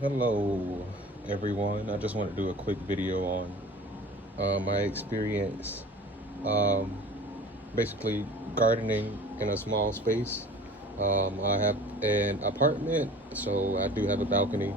Hello, everyone. I just want to do a quick video on my experience, um, basically gardening in a small space. I have an apartment, so I do have a balcony,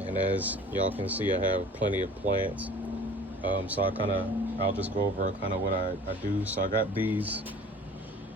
and as y'all can see, I have plenty of plants. So I'll just go over kind of what I do. So I got these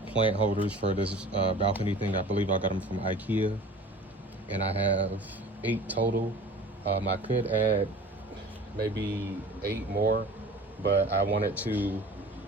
plant holders for this balcony thing. I believe I got them from IKEA, and I have 8 total. I could add maybe 8 more, but I wanted to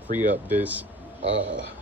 free up this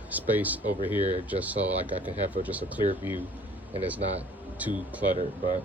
space over here just so like I can have just a clear view and it's not too cluttered. But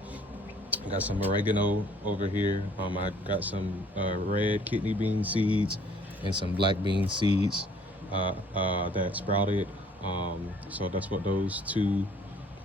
I got some oregano over here. I got some red kidney bean seeds and some black bean seeds that sprouted. So that's what those two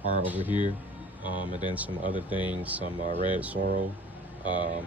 are over here. And then some other things, some red sorrel. Um,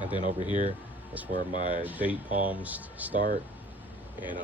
and then over here, that's where my date palms start. And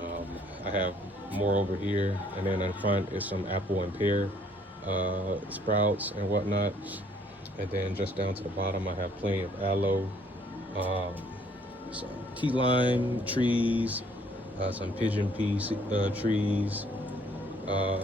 I have more over here. And then in front is some apple and pear sprouts and whatnot. And then just down to the bottom, I have plenty of aloe, um, some key lime trees, some pigeon pea trees, uh,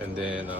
and then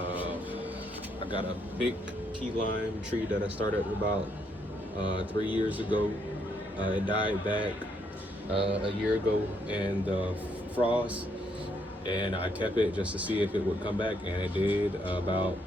I got a big key lime tree that I started about 3 years ago. It died back a year ago in the frost, and I kept it just to see if it would come back, and it did about,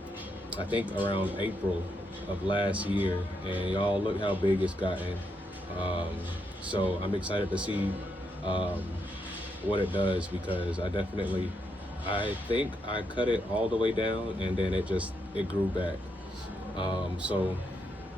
I think, around April of last year. And y'all look how big it's gotten. Um, so I'm excited to see um, what it does, because I think I cut it all the way down and then it grew back. So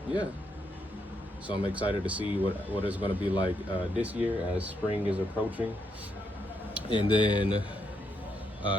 yeah, so I'm excited to see what it's going to be like this year as spring is approaching. And then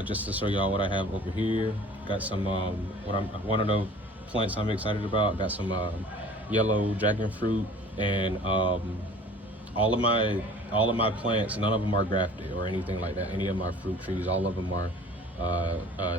just to show y'all what I have over here, got some one of the plants I'm excited about. Got some yellow dragon fruit, and all of my plants, none of them are grafted or anything like that. Any of my fruit trees, all of them are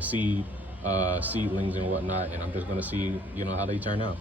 seedlings and whatnot, and I'm just gonna see how they turn out.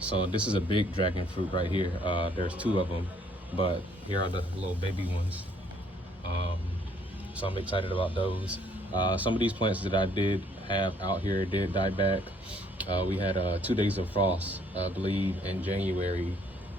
So this is a big dragon fruit right here. There's 2 of them, but here are the little baby ones. Um, so I'm excited about those. Some of these plants that I did have out here did die back. We had 2 days of frost, I believe, in January,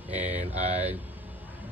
and I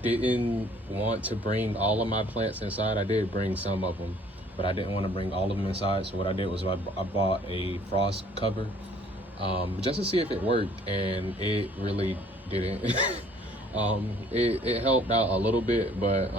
didn't want to bring all of my plants inside. I did bring some of them, but I didn't want to bring all of them inside. So what I did was I bought a frost cover, just to see if it worked, and it really didn't. It helped out a little bit, but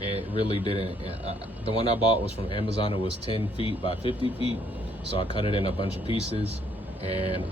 it really didn't. The one I bought was from Amazon. It was 10 feet by 50 feet, so I cut it in a bunch of pieces, and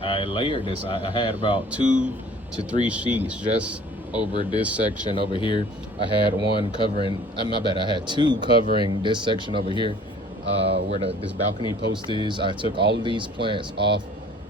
I layered this. I had about 2 to 3 sheets just over this section over here. I had one covering, my bad, I had 2 covering this section over here, where this balcony post is. I took all of these plants of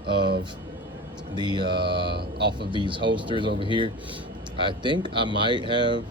off of these holsters over here. I think I might have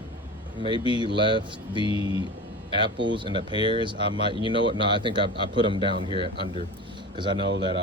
maybe left the apples and the pears. I might, you know what? No, I think I put them down here under, because I know that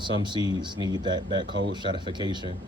some seeds need that cold stratification.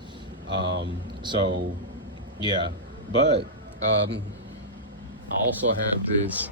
So yeah, but I also have this.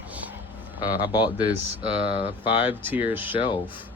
I bought this 5-tier shelf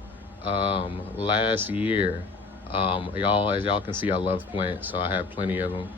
last year. As y'all can see, I love plants, so I have plenty of them.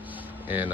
And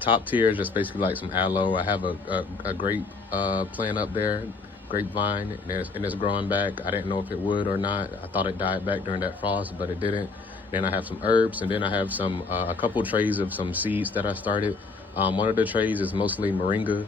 top tier is just basically like some aloe. I have a grape plant up there, grapevine, and it's growing back. I didn't know if it would or not. I thought it died back during that frost, but it didn't. Then I have some herbs, and then I have a couple trays of some seeds that I started. One of the trays is mostly moringa,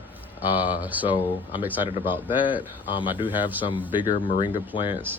so I'm excited about that. I do have some bigger moringa plants,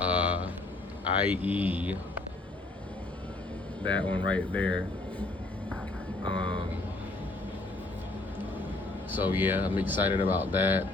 i.e. that one right there. Um, so yeah, I'm excited about that.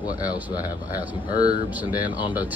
What else do I have? I have some herbs, and then on the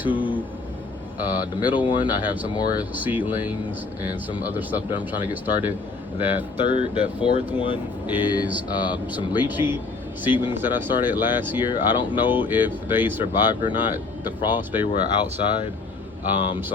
middle one, I have some more seedlings and some other stuff that I'm trying to get started. That fourth one is some lychee. seedlings that I started last year. I don't know if they survived or not. The frost, they were outside. So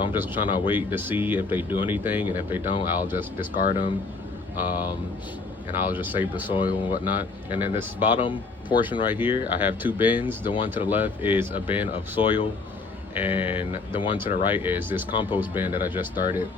I'm just trying to wait to see if they do anything, and if they don't, I'll just discard them. Um, and I'll just save the soil and whatnot. And then this bottom portion right here, I have two bins. The one to the left is a bin of soil, and the one to the right is this compost bin that I just started.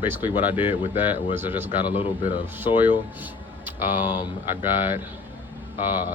Basically what I did with that was I just got a little bit of soil. I got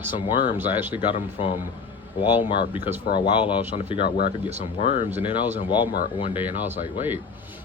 some worms. I actually got them from Walmart because for a while I was trying to figure out where I could get some worms, and then I was in Walmart one day and I was like, wait,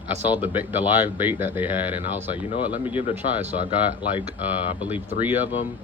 I saw the live bait that they had, and I was like, you know what, let me give it a try. So I got like I believe 3 of them,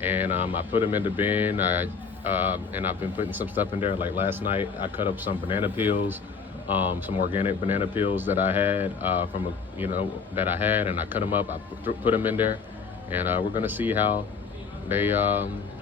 and I put them in the bin. And I've been putting some stuff in there. Like last night I cut up some banana peels, some organic banana peels that I had from that I had, and I cut them up. I put them in there, and we're gonna see how they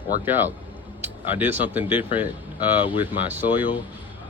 work out. I did something different with my soil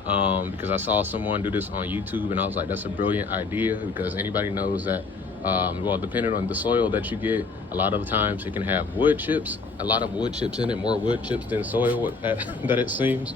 because I saw someone do this on YouTube, and I was like, that's a brilliant idea, because anybody knows that well, depending on the soil that you get, a lot of times it can have wood chips, a lot of wood chips in it, more wood chips than soil that it seems.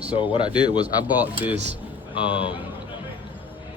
So what I did was I bought this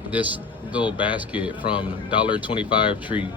this little basket from $1.25 Tree,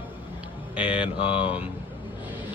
and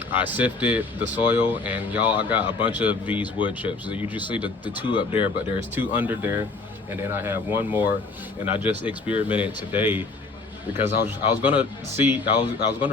I sifted the soil, and y'all, I got a bunch of these wood chips. So you just see the 2 up there, but there's 2 under there, and then I have 1 more. And I just experimented today because I was gonna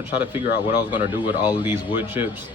try to figure out what I was gonna do with all of these wood chips.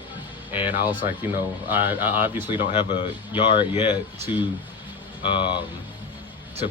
And I was like, I obviously don't have a yard yet to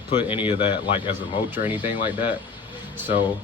put any of that like as a mulch or anything like that. So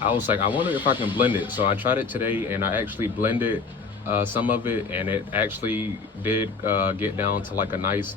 I was like, I wonder if I can blend it. So I tried it today, and I actually blended some of it, and it actually did get down to like a nice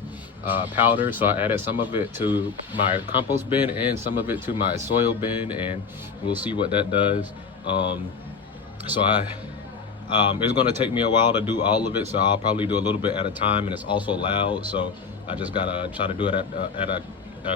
powder. So I added some of it to my compost bin and some of it to my soil bin, and we'll see what that does. It's gonna take me a while to do all of it, so I'll probably do a little bit at a time, and it's also loud, so I just gotta try to do it at a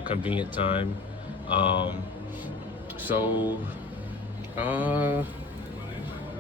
convenient time.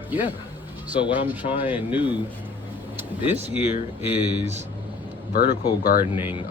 Yeah, so what I'm trying new this year is vertical gardening.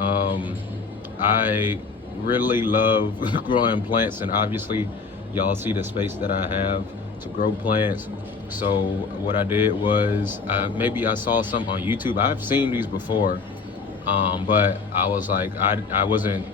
I really love growing plants, and obviously y'all see the space that I have to grow plants. So what I did was maybe I saw some on YouTube. I've seen these before, but I was like, I wasn't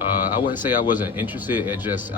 I wouldn't say I wasn't interested. I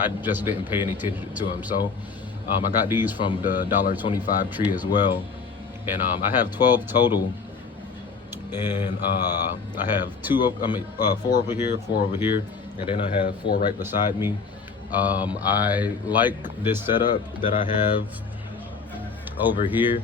just didn't pay any attention to them. So I got these from the $1.25 Tree as well, and I have 12 total, and I have 4 over here, 4 over here, and then I have 4 right beside me. I like this setup that I have over here,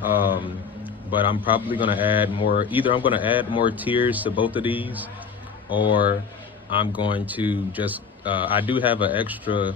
but I'm probably gonna add more. Either I'm gonna add more tiers to both of these, or I'm going to just I do have an extra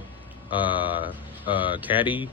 caddy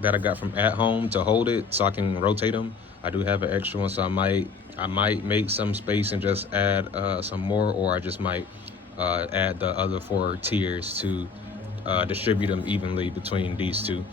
that I got from At Home to hold it so I can rotate them. I do have an extra one, so I might make some space and just add some more, or I just might add the other 4 tiers to distribute them evenly between these 2.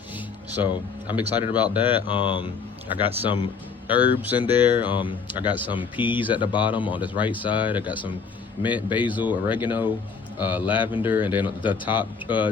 So I'm excited about that. I got some herbs in there. I got some peas at the bottom on this right side. I got some mint, basil, oregano, lavender, and then the top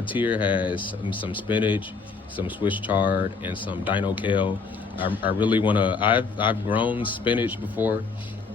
tier has some spinach, some Swiss chard, and some dino kale. I really want to. I've grown spinach before,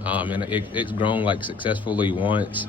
and it's grown like successfully once.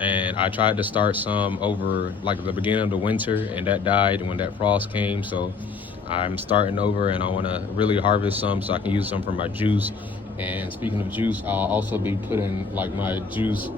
And I tried to start some over like the beginning of the winter, and that died when that frost came. So I'm starting over, and I want to really harvest some so I can use some for my juice. And speaking of juice, I'll also be putting like my juice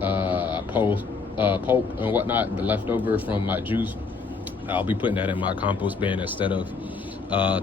pulp and whatnot, the leftover from my juice. I'll be putting that in my compost bin instead of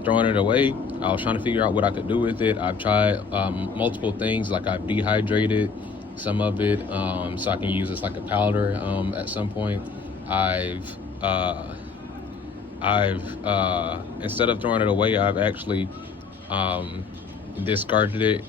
throwing it away. I was trying to figure out what I could do with it. I've tried multiple things, like I've dehydrated some of it so I can use this like a powder at some point. I've instead of throwing it away, I've actually discarded it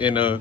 in a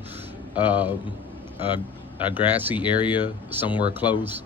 grassy area somewhere close.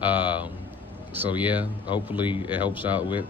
So yeah, hopefully it helps out with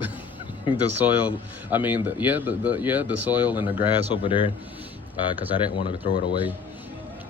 the soil. I mean, the soil and the grass over there, because I didn't want to throw it away.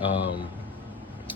Um,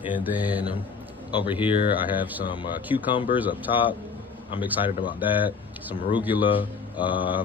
and then over here, I have some cucumbers up top. I'm excited about that. Some arugula,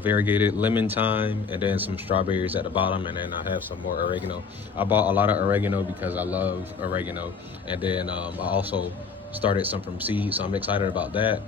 variegated lemon thyme, and then some strawberries at the bottom. And then I have some more oregano. I bought a lot of oregano because I love oregano. And then I also started some from seed, so I'm excited about that.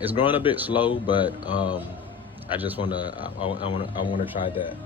It's growing a bit slow, but I just wanna try that.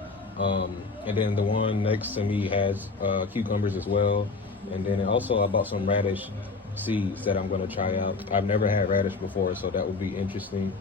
And then the one next to me has cucumbers as well. And then also I bought some radish seeds that I'm gonna try out. I've never had radish before, so that would be interesting.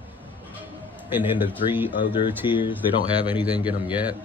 And then the three other tiers, they don't have anything in them yet.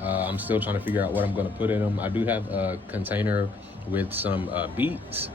I'm still trying to figure out what I'm gonna put in them. I do have a container with some beets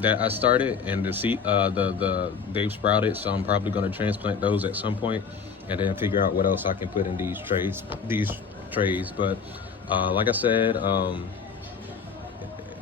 that I started, and the seed, they've sprouted, so I'm probably gonna transplant those at some point, and then figure out what else I can put in these trays. But like I said,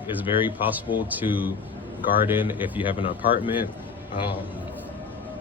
it's very possible to garden if you have an apartment.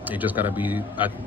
You just gotta be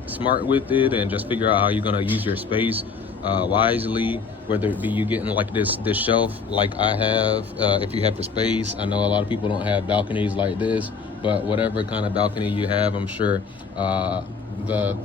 smart with it and just figure out how you're gonna use your space wisely. Whether it be you getting like this shelf like I have, if you have the space. I know a lot of people don't have balconies like this, but whatever kind of balcony you have, I'm sure the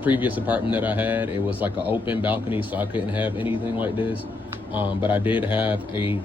previous apartment that I had, it was like an open balcony, so I couldn't have anything like this. But I did have a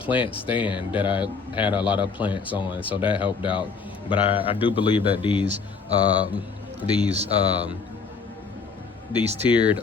plant stand that I had a lot of plants on, so that helped out. But I do believe that these tiered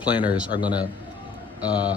planters are gonna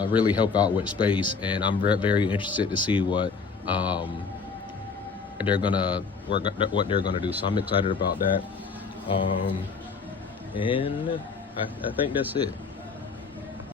really help out with space, and I'm very interested to see what what they're gonna do. So I'm excited about that. And I think that's it.